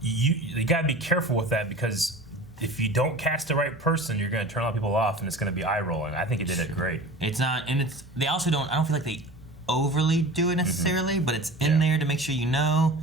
you gotta be careful with that because if you don't cast the right person, you're gonna turn a lot of people off, and it's gonna be eye rolling. I think he did it great. It's not, and they also don't. I don't feel like they overly do it necessarily, but it's in there to make sure you know.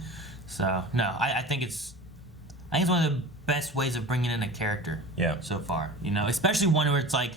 So no, I think it's one of the best ways of bringing in a character. So far, you know, especially one where it's like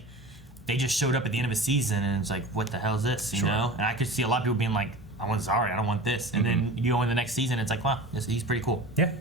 they just showed up at the end of a season and it's like, what the hell is this? You know? And I could see a lot of people being like, I want Zari, I don't want this. And then you go in the next season, it's like, wow, he's pretty cool. Yeah.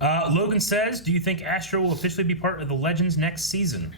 Logan says, do you think Astra will officially be part of the Legends next season?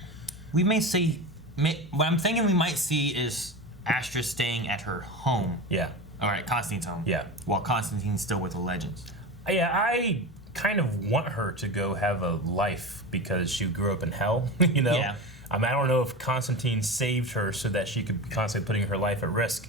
We may see, what I'm thinking we might see is Astra staying at her home. Yeah. All right, Constantine's home. Yeah. While Constantine's still with the Legends. Yeah, I kind of want her to go have a life because she grew up in hell, you know? Yeah. I mean, I don't know if Constantine saved her so that she could be constantly putting her life at risk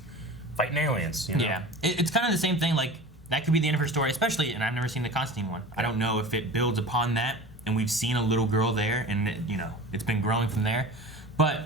fighting aliens, you know? Yeah. It's kind of the same thing, like, that could be the end of her story, especially, and I've never seen the Constantine one. I don't know if it builds upon that, and we've seen a little girl there, and, you know, it's been growing from there. But,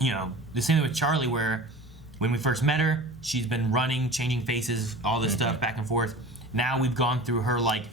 you know, the same thing with Charlie, where when we first met her, she's been running, changing faces, all this stuff back and forth. Now we've gone through her, like,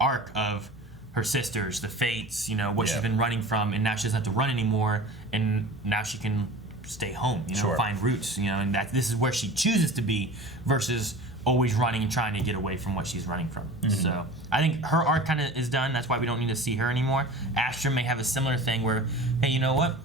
arc of her sisters, the fates, you know, what she's been running from, and now she doesn't have to run anymore, and now she can stay home, you know, find roots, you know, and this is where she chooses to be versus always running and trying to get away from what she's running from. So I think her arc kind of is done. That's why we don't need to see her anymore. Astra may have a similar thing where, hey, you know what?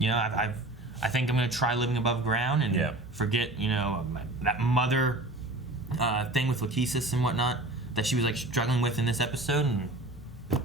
You know, I think I'm going to try living above ground and forget, you know, that mother thing with Lachesis and whatnot that she was like struggling with in this episode, and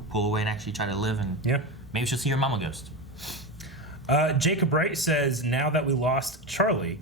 pull away and actually try to live, and maybe she'll see her mama ghost. Jacob Wright says, now that we lost Charlie,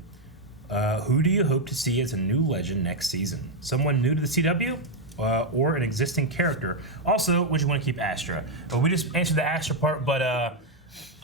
who do you hope to see as a new legend next season? Someone new to the CW or an existing character? Also, would you want to keep Astra? We just answered the Astra part, but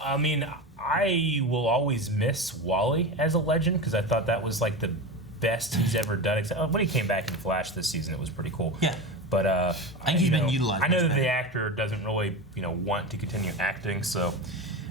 I mean, I will always miss Wally as a legend because I thought that was like the best he's ever done. Except when he came back in Flash this season, it was pretty cool. Yeah. But I think he's been utilized. I know that the actor doesn't really, you know, want to continue acting, so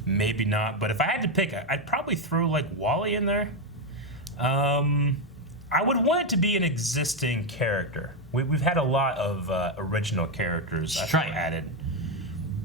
maybe not. But if I had to pick, I'd probably throw like Wally in there. I would want it to be an existing character. We've had a lot of original characters added.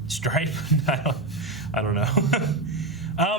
Stripe? I don't know.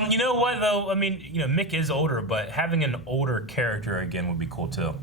You know what though? I mean, you know, Mick is older, but having an older character again would be cool too.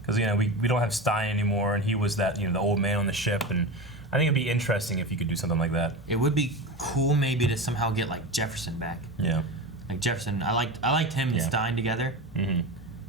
Because, you know, we don't have Stein anymore, and he was that, you know, the old man on the ship, and I think it'd be interesting if you could do something like that. It would be cool maybe to somehow get like Jefferson back. Yeah. Like Jefferson, I liked him and Stein together.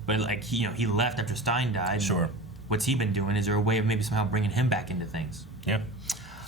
But but like he left after Stein died. Sure. What's he been doing? Is there a way of maybe somehow bringing him back into things? Yeah.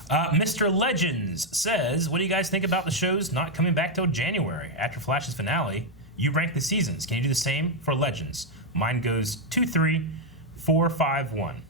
Mr. Legends says, what do you guys think about the shows not coming back till January? After Flash's finale, you rank the seasons. Can you do the same for Legends? Mine goes 2, 3, 4, 5, 1.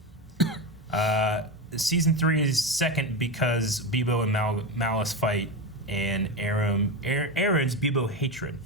Season 3 is second because Bebo and Malice fight, and Aaron's Bebo hatred.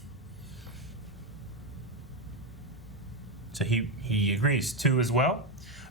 So he agrees. 2 as well.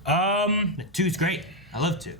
2's great. I love 2.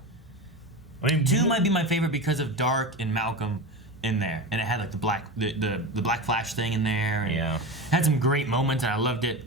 I mean, 2 might be my favorite because of Dark and Malcolm in there, and it had like the Black Flash thing in there. And yeah, it had some great moments, and I loved it.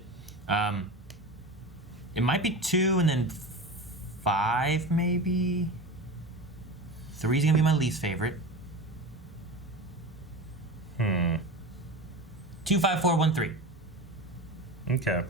It might be 2, and then 5 maybe. 3's gonna be my least favorite. 2, 5, 4, 1, 3. Okay.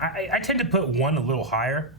I tend to put 1 a little higher,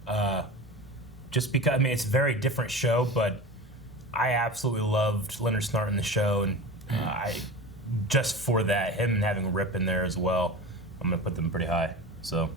just because, I mean, it's a very different show, but I absolutely loved Leonard Snart in the show, and just for that, him having Rip in there as well, I'm going to put them pretty high. So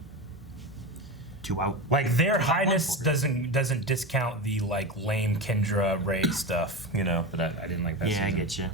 2 out. Like, their highness doesn't discount the, like, lame Kendra Ray stuff, but I didn't like that season. I get you.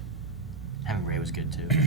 Having Ray was good, too. I'm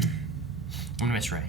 going to miss Ray.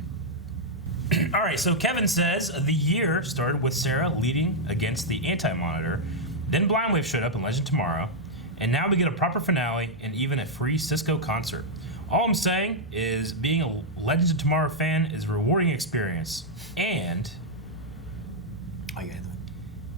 All right, so Kevin says the year started with Sarah leading against the Anti-Monitor. Then Blindwave showed up in Legend Tomorrow, and now we get a proper finale and even a free Cisco concert. All I'm saying is being a Legends of Tomorrow fan is a rewarding experience, and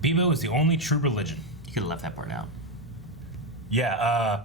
Bebo is the only true religion. You could have left that part out. Yeah,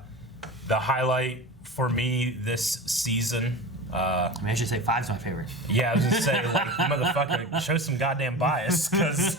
the highlight for me this season. I should say 5's my favorite. Yeah, I was gonna say, like, motherfucker, show some goddamn bias, because.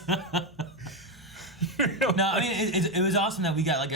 No, I mean it was awesome that we got like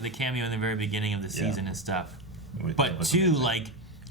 the cameo in the very beginning of the season and stuff. But 2, like,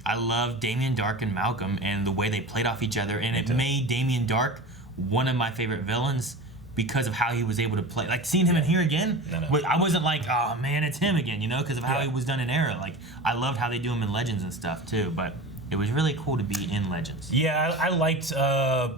I love Damien Dark and Malcolm and the way they played off each other, and it made Damien Dark one of my favorite villains because of how he was able to play. Like, seeing him in here again, I wasn't like, oh man, it's him again, because of how he was done in Era. Like, I loved how they do him in Legends and stuff too, but it was really cool to be in Legends. Yeah, I liked. I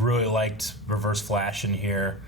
really liked Reverse Flash in here.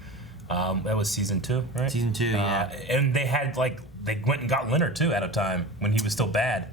That was season 2, right? Season 2, yeah. And they had they went and got Leonard too at a time when he was still bad,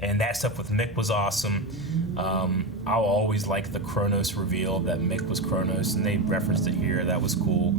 and that stuff with Mick was awesome. I'll always like the Kronos reveal that Mick was Kronos, and they referenced it here. That was cool.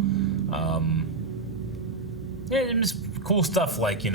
Yeah, it was cool stuff like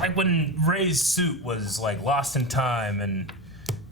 like when Ray's suit was like lost in time and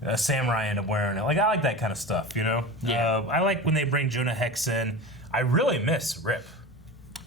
a samurai ended up wearing it. Like, I like that kind of stuff, Yeah. I like when they bring Jonah Hex in. I really miss Rip.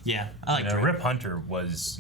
Yeah, I like Rip Hunter was,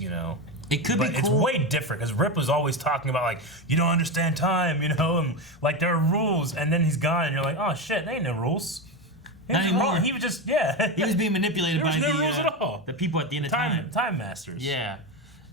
It could be cool. It's way different because Rip was always talking about, like, you don't understand time, and like there are rules, and then he's gone, and you're like, oh shit, there ain't no rules. Not anymore. He was just, yeah. He was being manipulated by no rules at all. The people at the end of time. Time masters. Yeah.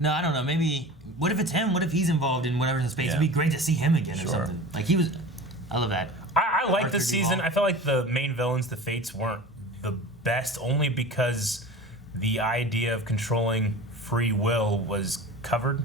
No, I don't know. Maybe, what if it's him? What if he's involved in whatever's in space? It'd be great to see him again or something. Like, I love that. I like this season. I felt like the main villains, the Fates, weren't the best, only because the idea of controlling free will was covered.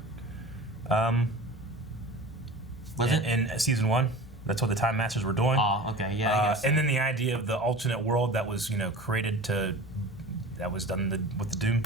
Was it? In season 1. That's what the Time Masters were doing. Oh, okay. Yeah, I guess so. And then the idea of the alternate world that was, created that was done with the Doom,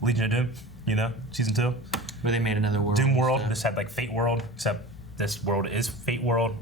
Legion of Doom, season 2. Where they made another world. Doom world. This had, like, Fate world, except this world is Fate world.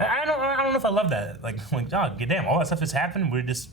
I don't know if I love that. Like, oh, damn, all that stuff has happened. We just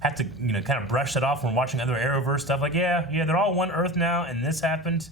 have to, kind of brush that off when watching other Arrowverse stuff. Like, yeah, they're all one Earth now, and this happened.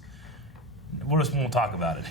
We just won't talk about it,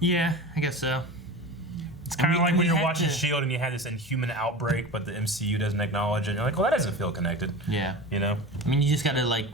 Yeah, I guess so. It's kind of like when you're watching S.H.I.E.L.D. and you had this Inhuman outbreak, but the MCU doesn't acknowledge it. And you're like, well, that doesn't feel connected. Yeah. I mean, you just gotta, like,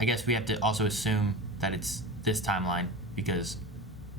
I guess we have to also assume that it's this timeline because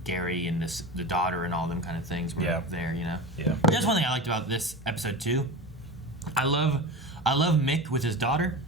Gary and the daughter and all them kind of things were there, Yeah. That's one thing I liked about this episode too. I love Mick with his daughter,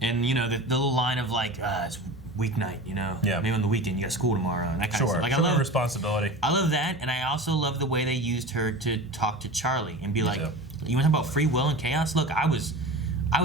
and the little line of like, it's weeknight, maybe on the weekend you got school tomorrow, and that kind of stuff. Like, I love responsibility. I love that, and I also love the way they used her to talk to Charlie and be like, you want to talk about free will and chaos? Look, I was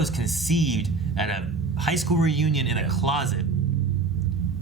conceived at a high school reunion in a closet.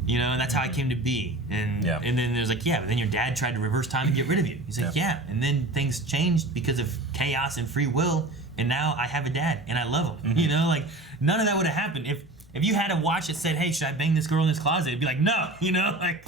You know, and that's how I came to be. And and then there's like, but then your dad tried to reverse time and get rid of you. He's like, and then things changed because of chaos and free will, and now I have a dad and I love him. You know, like none of that would have happened if you had a watch that said, hey, should I bang this girl in this closet? It'd be like, no, you know, like.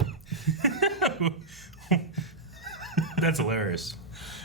That's hilarious.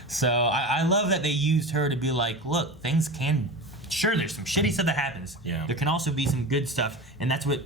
So I love that they used her to be like, look, things can, sure, there's some shitty stuff that happens. Yeah. There can also be some good stuff, and that's what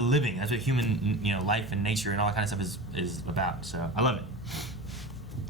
living, that's what human, you know, life and nature and all that kind of stuff is about. So I love it.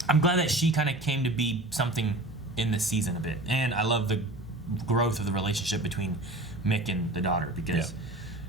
I'm glad that she kind of came to be something in this season a bit, and I love the growth of the relationship between Mick and the daughter because.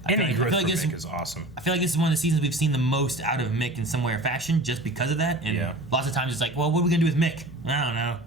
I feel like this is awesome. I feel like this is one of the seasons we've seen the most out of Mick in some way or fashion just because of that. And lots of times it's like, well, what are we going to do with Mick? I don't know.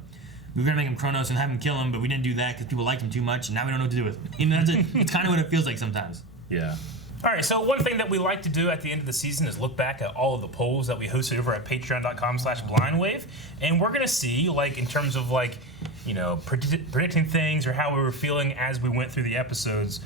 We were going to make him Kronos and have him kill him, but we didn't do that because people liked him too much, and now we don't know what to do with him. You know, it's kind of what it feels like sometimes. Yeah. All right, so one thing that we like to do at the end of the season is look back at all of the polls that we hosted over at patreon.com/blindwave, and we're going to see, like, in terms of, like, you know, predicting things or how we were feeling as we went through the episodes,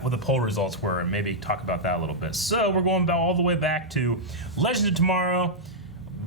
what the poll results were, and maybe talk about that a little bit. So we're going all the way back to Legends of Tomorrow,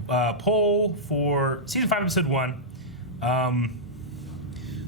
poll for Season 5, Episode 1.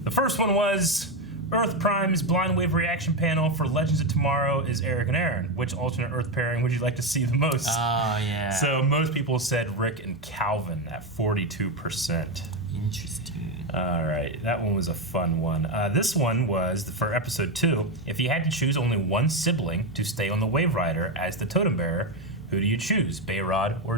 The first one was Earth Prime's Blind Wave reaction panel for Legends of Tomorrow is Eric and Aaron. Which alternate Earth pairing would you like to see the most? Oh, yeah. So most people said Rick and Calvin at 42%. Interesting. All right, that one was a fun one. This one was for episode 2. If you had to choose only one sibling to stay on the Wave Rider as the totem bearer, who do you choose, Bayrod or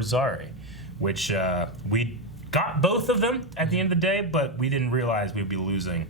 Zari? Which we got both of them at the end of the day, but we didn't realize we'd be losing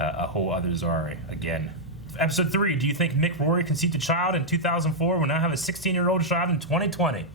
a whole other Zari again. Episode 3, do you think Mick Rory conceived a child in 2004 when now have a 16-year-old child in 2020?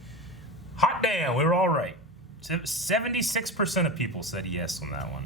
Hot damn, we were all right. 76% of people said yes on that one.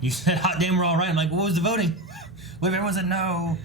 You said hot damn, we're all right. I'm like, what was the voting? What if everyone said no?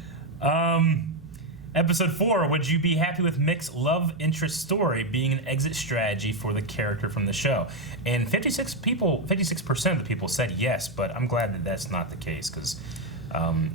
Episode 4, would you be happy with Mick's love interest story being an exit strategy for the character from the show? And 56% of the people said yes, but I'm glad that that's not the case, because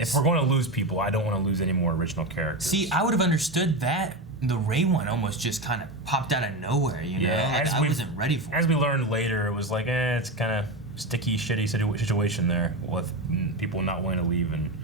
if we're going to lose people, I don't want to lose any more original characters. See, I would have understood that. The Ray one almost just kind of popped out of nowhere, you know? Yeah, like, I wasn't ready for it. As we learned later, it was like, it's kind of sticky, shitty situation there with people not wanting to leave, and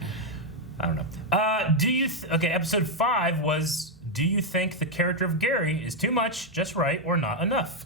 I don't know. Okay, episode 5 was, do you think the character of Gary is too much, just right, or not enough?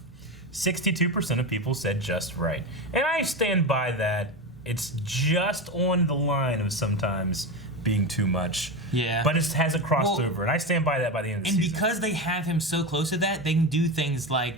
62% of people said just right. And I stand by that. It's just on the line of sometimes being too much. Yeah. But it has a crossover, and I stand by that by the end of the season. And because they have him so close to that, they can do things like,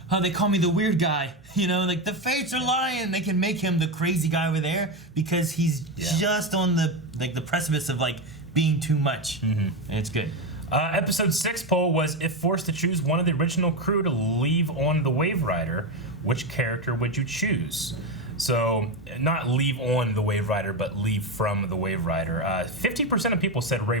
they call me the weird guy, you know, like the fates are lying. They can make him the crazy guy over there because he's just on the precipice of like being too much. And it's good. Episode 6 poll was, if forced to choose one of the original crew to leave on the Wave Rider, which character would you choose? So, not leave on the Wave Rider, but leave from the Wave Rider. 50% of people said Ray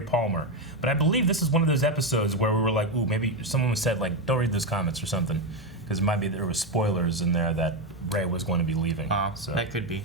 Palmer, but I believe this is one of those episodes where we were like, ooh, maybe someone said like, don't read those comments or something, because it might be there was spoilers in there that Ray was going to be leaving. So that could be.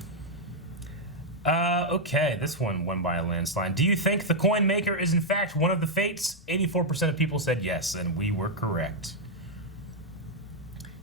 Okay, this one won by a landslide. Do you think the coin maker is in fact one of the fates? 84% of people said yes, and we were correct.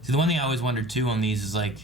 See, the one thing I always wondered too on these is like,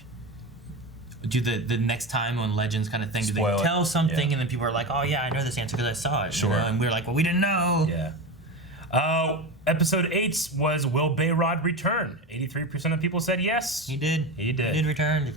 do the next time on Legends kind of thing, do they tell something and then people are like, oh yeah, I know this answer because I saw it. Sure. You know? And we were like, well, we didn't know. Yeah. Episode 8 was, will Bayrod return? 83% of people said yes. He did. He did. He did return.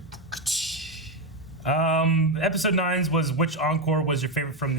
Episode 9 was, which encore was your favorite from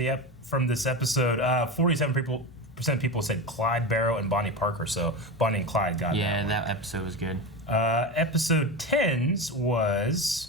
this episode? 47% of people said Clyde Barrow and Bonnie Parker, so Bonnie and Clyde got that episode was good. Episode 10's was,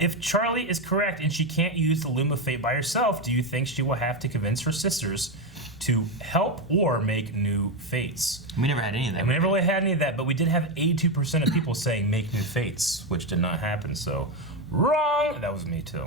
if Charlie is correct and she can't use the Loom of Fate by herself, do you think she will have to convince her sisters to help or make new fates? We never had any of that. And we never really had any of that, but we did have 82% of people saying make new fates, which did not happen, so wrong! That was me too.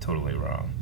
Totally wrong.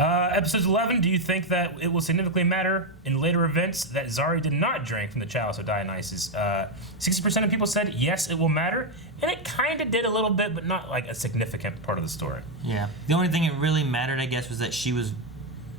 Episode 11, do you think that it will significantly matter in later events that Zari did not drink from the chalice of Dionysus? 60% of people said yes, it will matter, and it kind of did a little bit, but not like a significant part of the story. Yeah. The only thing it really mattered, I guess, was that she was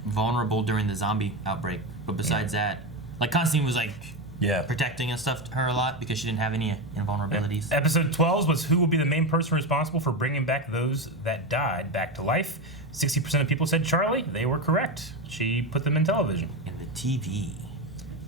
vulnerable during the zombie outbreak. But besides that, like Constantine was like protecting and stuff her a lot because she didn't have any invulnerabilities. Yeah. Episode 12 was who will be the main person responsible for bringing back those that died back to life. 60% of people said Charlie. They were correct. She put them in television. In the TV.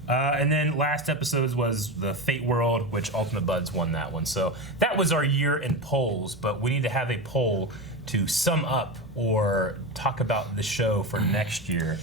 And then last episode was the Fate World, which Ultimate Buds won that one. So that was our year in polls, but we need to have a poll to sum up or talk about the show for next year.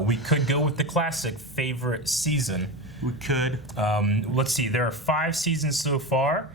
We could go with the classic favorite season. We could. Let's see, there are 5 seasons so far.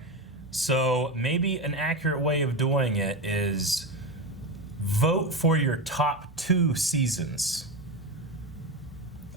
So maybe an accurate way of doing it is vote for your top 2 seasons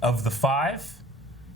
of the 5.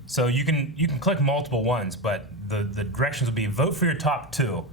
So you can click multiple ones, but the directions will be vote for your top 2,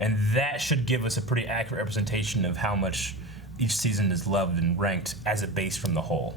and that should give us a pretty accurate representation of how much each season is loved and ranked as a base from the whole.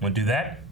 Want to do that?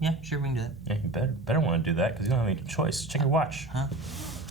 Yeah, sure, we can do that. Yeah, you better want to do that because you don't have any choice. Check your watch. Huh?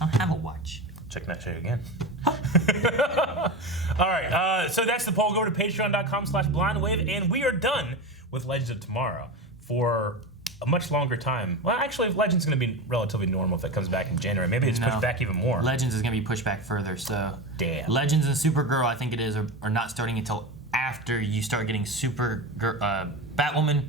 I don't have a watch. Check that shit again. All right, so that's the poll. Go to patreon.com/blindwave, and we are done with Legends of Tomorrow for a much longer time. Well, actually, Legends is going to be relatively normal if it comes back in January. Maybe it's pushed back even more. Legends is going to be pushed back further, so... Damn. Legends and Supergirl, I think it is, are not starting until after you start getting Batwoman,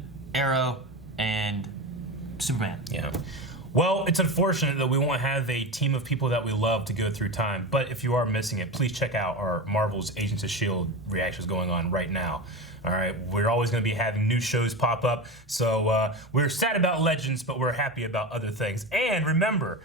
Arrow, and Superman. Yeah. Well, it's unfortunate that we won't have a team of people that we love to go through time, but if you are missing it, please check out our Marvel's Agents of S.H.I.E.L.D. reactions going on right now. All right, we're always going to be having new shows pop up, so we're sad about Legends, but we're happy about other things. And remember,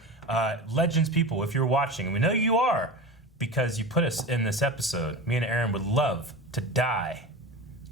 Legends people, if you're watching, and we know you are, because you put us in this episode, me and Aaron would love to die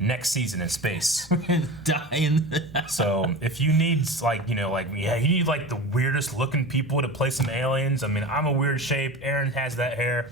next season in space. We're gonna die in So if you need you need like the weirdest looking people to play some aliens. I mean, I'm a weird shape. Aaron has that hair.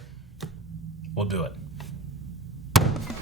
We'll do it.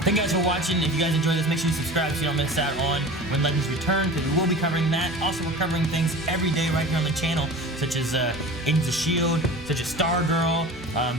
Thank you guys for watching. If you guys enjoyed this, make sure you subscribe so you don't miss out on when Legends return, because we will be covering that. Also, we're covering things every day right here on the channel, such as Agents of S.H.I.E.L.D., such as Stargirl.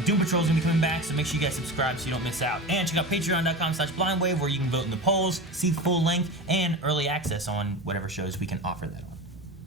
Doom Patrol is going to be coming back, so make sure you guys subscribe so you don't miss out. And check out patreon.com/blindwave, where you can vote in the polls, see full length, and early access on whatever shows we can offer that on.